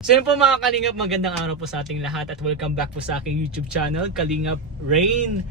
So yun po mga Kalingap, magandang araw po sa ating lahat at welcome back po sa aking YouTube channel, Kalingap Rain.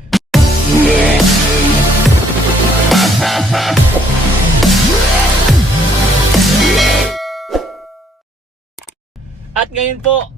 At ngayon po,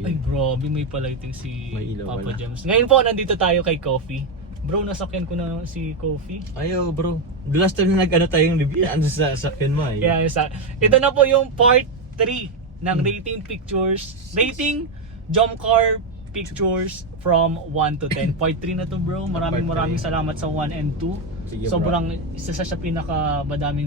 ay grabe may palighting si Papa James. Ngayon po nandito tayo kay Coffee. Bro, nasakyan ko na si Coffee. Ayo bro, the last time na nag-ano tayong review, ano sa sakyan mo ay? Yeah, ito na po yung part 3 ng rating jump car pictures from 1 to 10. Part 3 na to bro. Maraming salamat sa 1 and 2. Sige, sobrang isa sa pinaka madaming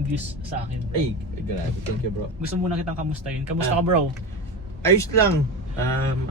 views sa akin. Ay, grabe. Thank you bro. Gusto muna kitang kamustahin. Kamusta ka bro? Ayos lang.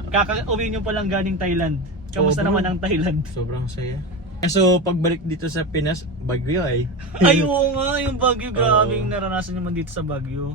Kaka-uwi nyo pa lang galing Thailand. Kamusta bro. naman ang Thailand? Sobrang saya. So, pagbalik dito sa Pinas, Baguio ay. Ay, oo nga, yung Baguio. Grabe yung naranasan naman dito sa Baguio.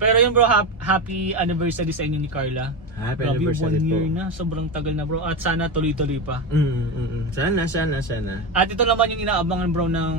Pero yun bro, happy anniversary sa inyo ni Carla. Happy Grabe, anniversary 1 year po. na. Sobrang tagal na bro. At sana tuloy-tuloy pa. Sana. At ito naman yung inaabangan bro ng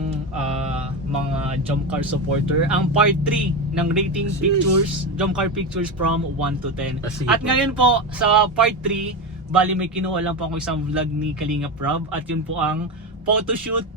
mga jump car supporter. Ang part 3 ng rating pictures, jump car pictures from 1 to 10. At ngayon po, sa part 3, bali may kinuha lang po ako isang vlog ni Kalingap Rob. At yun po ang photoshoot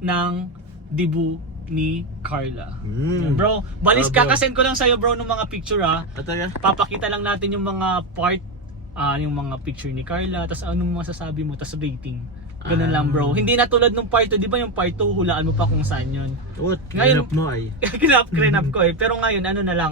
ng debut ni Carla. Bro, balis kakasend ko lang sa'yo bro ng mga picture ha. Papakita lang natin yung mga part, yung mga picture ni Carla, tapos anong masasabi mo, tapos rating. Ganun lang bro. Hindi na tulad nung part 2, di ba yung part 2 hulaan mo pa kung saan yun. What? Ngayon mo ay? Kinap ko eh. Pero ngayon ano na lang,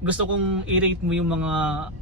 gusto kong i-rate mo yung mga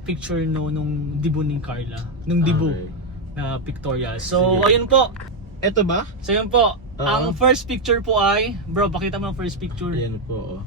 picture nung debut ni Carla. Nung debut na pictorial. So ayun po. Ito ba? So yun po. Ang first picture po ay, bro, pakita mo ang first picture. Ayan po.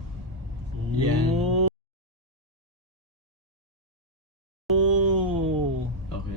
Yan.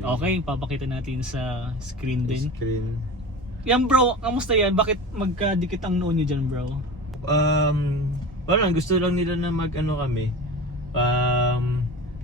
Okay, papakita natin sa screen din. Screen. Yan bro, kamusta yan? Bakit magkadikit ang noo nyo dyan bro? Wala, gusto lang nila na mag-ano kami.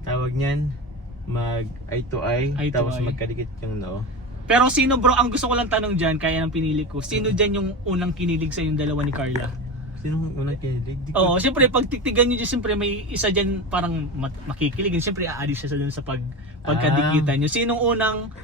Tawag niyan, mag eye to eye, tapos magkadikit yung noo. Pero sino bro, ang gusto ko lang tanong dyan, kaya nang pinili ko, sino dyan yung unang kinilig sa yung dalawa ni Carla? Sino unang kinilig? Oo, siyempre pag tiktigan nyo dyan, siyempre may isa dyan parang makikilig. Siyempre aalis siya dun sa pagkadikitan nyo. Sinong unang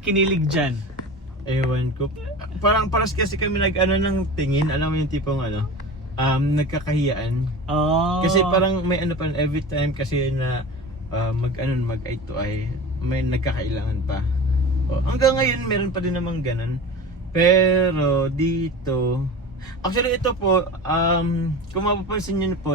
kinilig dyan? Ewan ko. Parang paras kasi kami nag-ano ng tingin, alam mo yung tipong nagkakahiyaan. Kasi parang may ano pa, every time kasi na mag eye to eye, may nagkakailangan pa. Hanggang ngayon meron pa din namang ganun. Pero dito, actually ito po, kung mapapansin nyo po,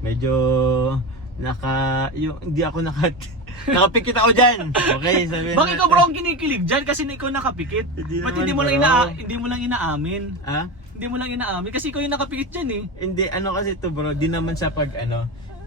medyo hindi ako nakapikit ako dyan. Okay, sabihin. Bakit ka bro ang kinikilig dyan? Kasi ikaw nakapikit. Ba't hindi mo lang inaamin? Ha? Hindi mo lang inaamin kasi ikaw yung nakapikit dyan eh. Hindi, kasi ito bro, di naman sa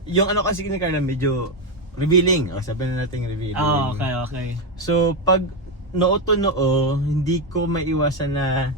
yung kasi ni Carla medyo revealing. Sabihin na natin revealing. Okay. So, pag noo to noo, hindi ko maiwasan na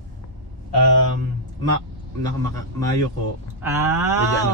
mayo ko.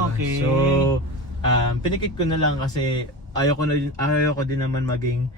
Okay. So, pinikit ko na lang kasi ayaw ko din naman maging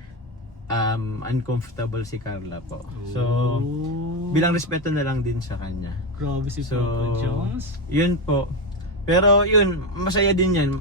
uncomfortable si Carla po. So, bilang respeto na lang din sa kanya. Grabe si Papa Jones. Yun po. Pero yun, masaya din yan.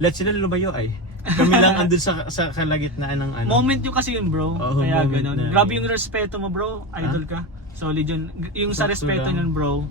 Let sila lumayo ay. Kami lang andun sa kalagitnaan ng Moment yung kasi yun bro. Kaya ganun. na Grabe yung respeto mo bro. Idol ka. Solid yun. Yung sa respeto yun bro.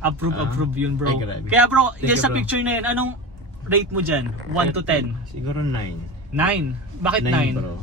Approve yun bro. Kaya bro, yan sa picture na yan, anong rate mo dyan? 1 to 10? Siguro 9. 9? Bakit 9? Bro.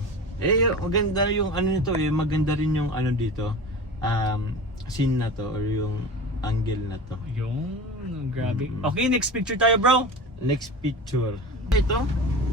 Maganda yung nito maganda rin yung dito. Scene na to or yung angle na to. Yung grabe. Okay, next picture tayo bro. Next picture. Ito?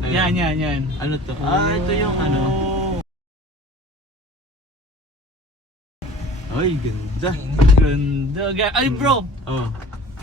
Yan. Ano to? Ito yung Ay, ganda. Ay bro.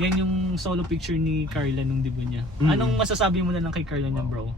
Yan yung solo picture ni Carla nung debut niya. Anong masasabi mo na lang kay Carla niya bro?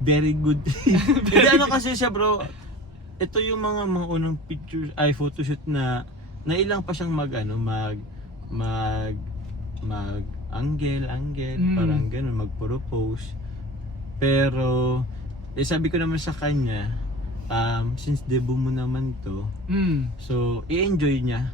Very good. Hindi kasi siya bro. Ito yung mga unang pictures photoshoot na ilang pa siyang mag angle, parang ganun, mag-propose. Pero sabi ko naman sa kanya, since debut mo naman to, so i-enjoy niya.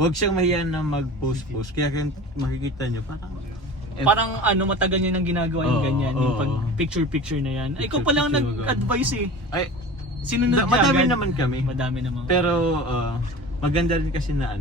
Huwag siyang mahiya na mag-post. Kaya makikita nyo, parang parang matagal niya nang ginagawa yung Oo, ganyan, yung oo. pag picture na yan. Ikaw pa lang Picture-picture nag-advise eh. Ay, Sinunod niya madami agad. naman kami. Madami naman. Pero maganda rin kasi na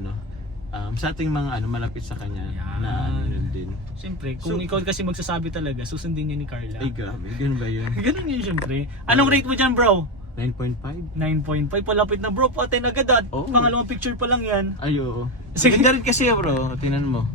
sa ating mga malapit sa kanya Yan. na yun din. Siyempre, kung So- ikaw kasi magsasabi talaga, susundin niya ni Carla. Ay grabe, ganun ba yun? Ganun yun siyempre. Anong rate mo dyan, bro? 9.5? 9.5. Palapit na, bro. Patay na agad. Oo. Pangalawang picture pa lang yan. Ay oo. Sige. Maganda rin kasi bro, tingnan mo.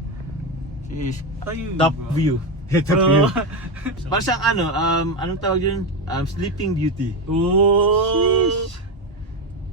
Is Ay, top bro. view. Top Bro. view. Parang siyang anong tawag yun? Sleeping Beauty. Oh.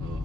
Oh.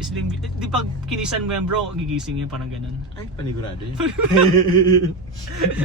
Slim, di pag kinisan mo yan, bro, gigising yan, parang ganun. Ay, panigurado yun.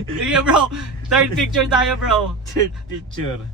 Sige, bro. Third picture tayo, bro. Third picture.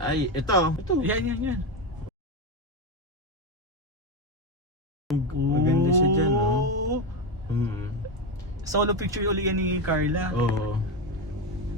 Ay, ito. Yan. Maganda siya dyan, no? Oh. Solo picture uli yan ni Carla. Oo.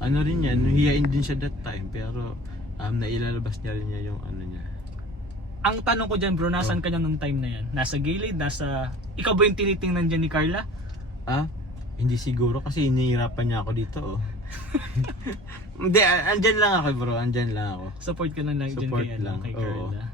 Ano rin yan, hiyain din siya that time, pero nailalabas niya rin niya yung niya. Ang tanong ko dyan, bro, nasan ka niya nung time na yan? Nasa gilid? Ikaw ba yung tinitingnan dyan ni Carla? Hindi siguro kasi hinihirapan niya ako dito, oh. Hindi, andyan lang ako bro, andyan lang ako. Support ka lang dyan Support kay, lang, kay oo. Carla.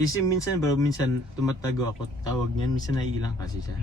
Kasi minsan bro, minsan tumatago ako, tawag niyan, minsan naiilang kasi siya.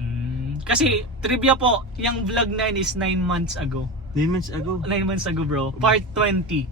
Kasi, trivia po, yung vlog na yun is 9 months ago. 9 months ago. 9 months ago, bro. Part 20.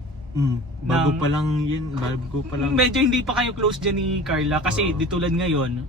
Bago Ng- pa lang yun, bago pa lang. Medyo hindi pa kayo close dyan ni Carla kasi Oo. di tulad ngayon.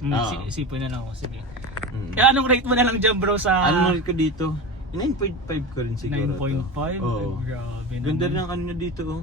Oo. Isipin na lang ako, sige. Mm. Kaya anong rate mo na lang dyan, bro, sa Ano ko dito? 9.5 ko rin siguro 9.5? to. Oo. Grabe Ganda rin naman. ang kanina dito, oh.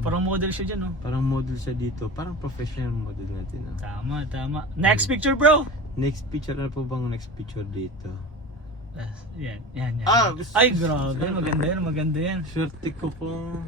Parang model siya dyan, oh. Parang model siya dito. Parang professional model natin. Oh. Tama. Next picture, bro! Next picture, ano po bang next picture dito? Yan. Gusto- Ay, grabe. Maganda yan. Swerte ko kung...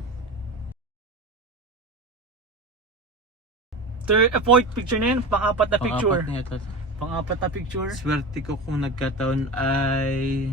Fourth picture na yan, pang-apat na picture. Pang-apat na yata. Pang-apat na picture. Swerte ko kung nagkataon ay...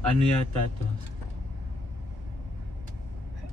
Ano yata to?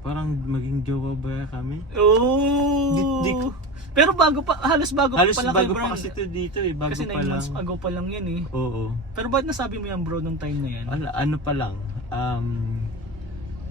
Parang maging jowa ba kami? Oh! Pero halos bago Halos pa lang bago kay pa Bro. kasi ito dito eh. Bago Kasi pa 9 lang. months ago pa lang yan eh. Oo. Pero ba't nasabi mo yan, bro, nung time na yan? Ano pa lang.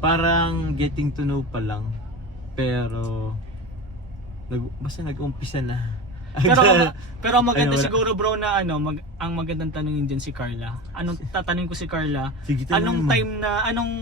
Parang getting to know pa lang. Pero... basta nag-umpisa na. Pero ang maganda Wala. siguro, bro, na ang magandang tanongin dyan si Carla. Tatanungin ko si Carla, Sige, tanong mo. anong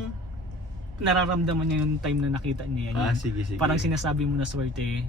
nararamdaman niya yung time na nakita niya yan? Sige. Parang sinasabi mo na swerte,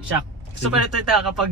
shock. So, Sige. pero ito kapag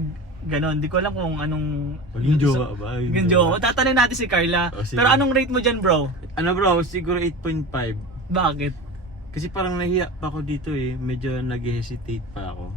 ganon, di ko alam kung anong... Maging jowa ba? Maging jowa. Tatanungin natin si Carla. Sige. Pero anong rate mo dyan, bro? Ano bro, siguro 8.5. Bakit? Kasi parang nahiya pa ako dito eh. Medyo nag-hesitate pa ako.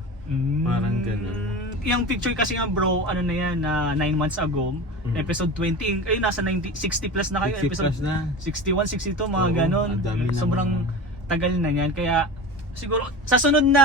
Parang ganun. Yung picture kasi nga, bro, na yan, 9 months ago, episode 20, nasa 60 plus na kayo. 60 Episode plus na. 61, 62, mga Oo, ganon. ang dami Sobrang naman. tagal na yan. Kaya, siguro, sa sunod na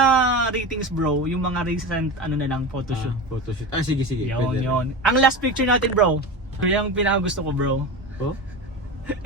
ratings, bro, yung mga recent, na lang, photoshoot. Photoshoot. Sige. Yun. Ang last picture natin, bro. Yung pinaka gusto ko, bro. Oh?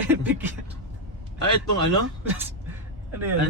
Epic. Itong ano? Ano yun?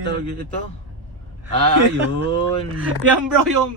Tawag ito? Yun. Yan, bro, yung,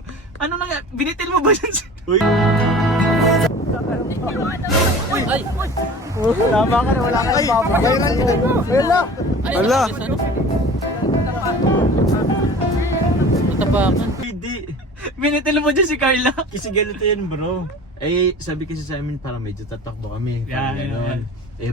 binitil mo ba yun? Uy. Tama ka na, wala ka na Ala. Tapakan. Hindi. Binitil mo dyan si Carla. Kasi ganito yan bro. Sabi kasi sa amin parang medyo tatakbo kami. Parang Yan. ganon.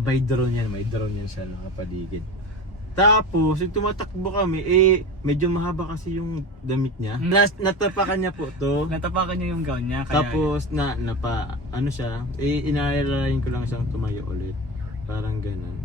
By drone yan. May drone yan sa nakapaligid. Tapos, yung tumatakbo kami, medyo mahaba kasi yung damit niya. Natapakan niya po to. Natapakan niya yung gown niya. Kaya, Tapos, ano siya, inaalalayan ko lang siyang tumayo ulit. Parang ganon.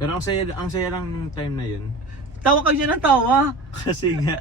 Pero ang saya lang nung time na yun. tawa ka dyan ng tawa. Kasi nga,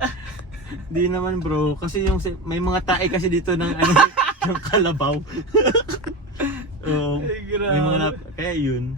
di naman bro, kasi may mga tae kasi dito ng yung kalabaw. Ay, grabe. Kaya yun.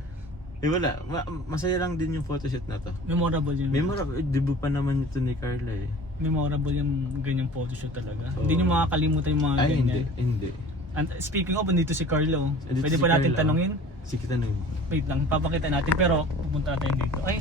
Wala, masaya lang din yung photoshoot na to. Memorable yun. Memorable, debut pa naman ito ni Carla eh. Memorable yung ganyang photoshoot talaga. Oo. Hindi nyo makakalimutan yung mga Ay, ganyan. hindi. And speaking of, nandito si Carlo. Nandito Pwede si pa natin Carla. tanungin? Sige, tanongin. Wait lang, papakita natin. Pero pupunta tayo dito. Ay,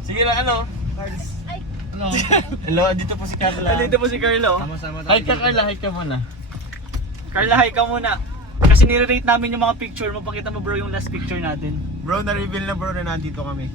Sige lang, ano? Carlos. Hello, dito po si Carla. Dito po si Carlo. Sama-sama Hi ka Carla, hi ka muna. Carla, hi ka muna. Kasi nire-rate namin yung mga picture mo. Pakita mo bro yung last picture natin. Bro, na-reveal na bro na nandito kami.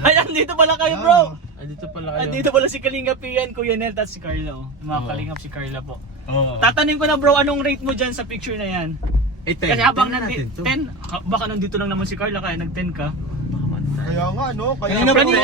Ay, andito pala kayo bro! Andito pala kayo. Andito pala si Kalinga Pian, Kuya Nel, at si Carlo. Yung mga Oo. Kalingap si Carla po. Oo. Tatanungin ko na bro, anong rate mo dyan sa picture na yan? Eh, 10. Kasi habang 10 na natin nandito, to. 10, baka nandito lang naman si Carla kaya nag-10 ka. Baka matay. Kaya nga, no? Kaya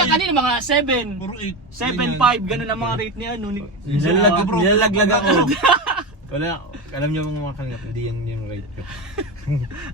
Kanina mga 7, Puro 8. 7, 5, ganun ang mga rate niya. No? Nilalaglag ako. Wala, alam niyo mga kalingap, hindi yan yung rate ko.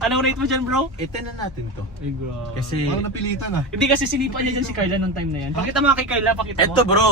Anong rate mo dyan bro? Eh, 10 na natin to. Ay bro. Kasi, Parang napilitan ah. Hindi kasi sinipa niya dyan si Carla nung time na yan. Pakita mo nga kay Carla, pakita mo. eto bro,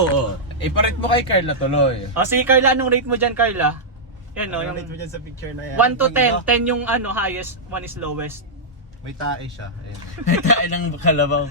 iparate mo kay Carla tuloy. O sige Carla, anong rate mo dyan Carla? Yan o, Ano yung rate mo dyan sa picture na yan? 1 to 10, 10 yung ano highest, 1 is lowest. May tae siya. Ayun. Kain ng kalabaw.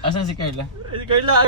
Asan si Carla? Si Carla,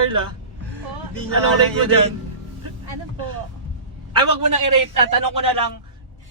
Po, Hindi anong rate mo dyan? ano po? Ay wag mo nang i-rate, tanong ko na lang.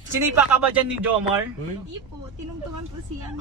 Sinipa ka ba dyan ni Jomar? Hindi po, tinungtungan ko siya.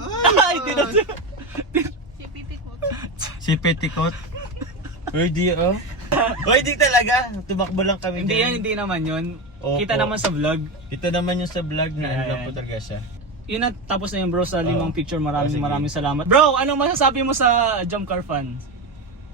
Ay, tinutulog. Si Pipi ko. Si Petticoat. Pwede Pwede talaga. Tumakbo lang kami. Hindi dyan. yan, hindi naman yun. Opo. Kita naman sa vlog. Ito naman yung sa vlog na ano Yan. lang po talaga siya. Yun na, tapos na yun bro sa limang picture. Oh, sige. Maraming salamat. Bro, anong masasabi mo sa Jump Car fans?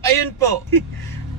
Ayun po.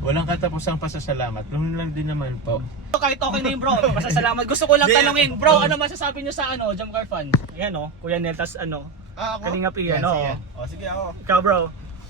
Walang katapusang pasasalamat. Lang din naman po. Kahit okay na yun bro, pasasalamat. Gusto ko lang Hindi. tanungin, bro, ano masasabi nyo sa ano, Jump Car fans? Ayan o, Kuya Nel, tas ano, Ako? Kalinga Pian, Yan, oo. sige. O, sige ako. Ikaw bro.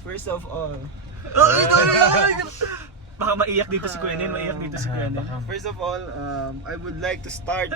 First of all, Baka maiyak dito si Kuya Nel, maiyak dito si Kuya Nel. First of all, I would like to start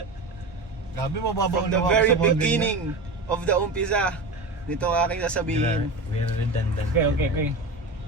Gabi mo from the very beginning of the umpisa nito aking sasabihin. We're redundant. Okay.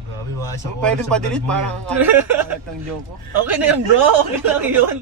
Gabi mo sa Pwede pa delete parang ang alat ng joke ko. Okay na yun bro, okay lang yun.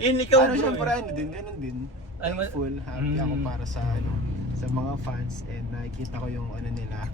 Yun ikaw Ano bro. syempre ano din, ganun din. Ano ma- Full happy ako para sa ano sa mga fans and nakikita ko yung ano nila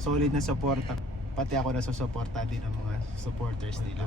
solid na suporta. Pati ako nasusuporta din ang mga supporters nila.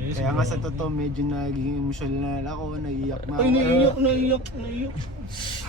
Yes, Kaya bro. nga sa totoo medyo naging emotional ako, naiiyak na Ay, naiyak.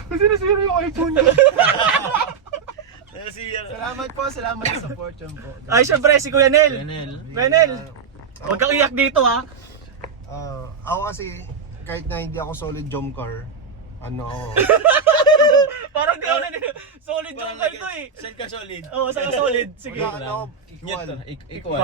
Kasi nasira yung iPhone ko. Nasira. Salamat sa support yan po. Ay, syempre si Kuya Nel. Renel. Renel, huwag kang iyak dito ha. Ako kasi kahit na hindi ako solid jump car, ano ako, Parang di ako solid yung ito eh. Saan ka solid? Oo, saka solid. Sige. wala, ano, Neutral. Equal.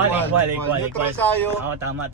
Neutral tayo. Oo, tama.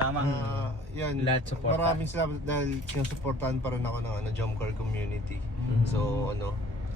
Yan, Lahat support. maraming salamat dahil sinusuportahan pa rin ako ng jump car community. So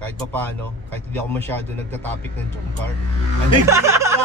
kahit pa paano, kahit hindi ako masyado nagta-topic ng jump car.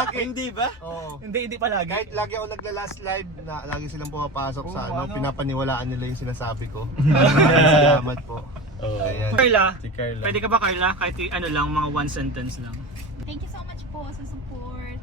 Hindi ba? Oo. Hindi palagi. Kahit lagi ako nagla-last live na lagi silang pumapasok sa pinapaniwalaan nila yung sinasabi ko. Salamat po. Oo. Ayan. Carla, Si Carla. pwede ka ba Carla? Kahit ano lang, mga one sentence lang. Thank you so much po sa support.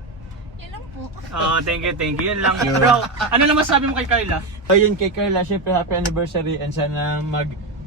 Yan lang po. Oh, thank you. Yun lang. Bro, ano naman sabi mo kay Carla? Ayun kay Carla, syempre happy anniversary and sana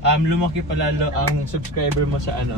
lumaki palalo ang subscriber mo sa ano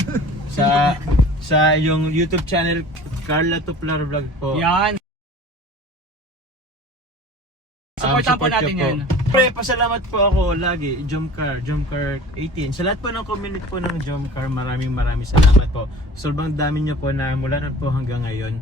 sa yung YouTube channel Carla Tuplar Vlog po. Yan. Supportan po support natin niyo yan. Pre, pasalamat po ako lagi, Jomcar 18. Sa lahat po ng community po ng Jomcar, maraming salamat po. Sobrang dami niyo po na mula na po hanggang ngayon,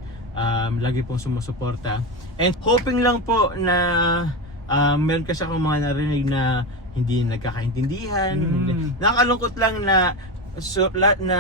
lagi pong sumusuporta. And hoping lang po na meron kasi akong mga narinig na hindi nagkakaintindihan. Nakakalungkot lang na na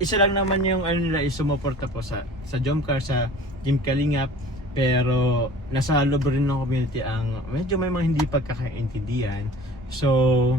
isa lang naman yung ano nila is sumuporta po sa Jomcar, sa Team Kalingap. Pero nasa loob rin ng community ang medyo may mga hindi pagkakaintindihan. So,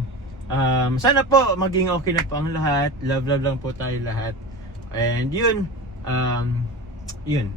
sana po maging okay na po ang lahat. Love lang po tayo lahat. And yun,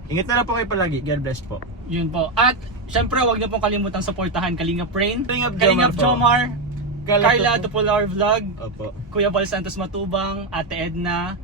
ingat na lang po kayo palagi. God bless po. Yun po. At syempre, huwag niyo pong kalimutang suportahan Kalingap Rain, Kalingap Kalingap Jomar Jomar, Carla Dupular Vlog, Opo. Kuya Paul Santos Matubang, Ate Edna,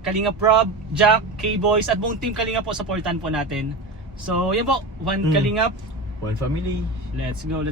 Kalingap Rob, Jack, K-Boys, at buong team Kalingap po, supportan po natin. So, yun po, one Kalingap. One family. Let's go.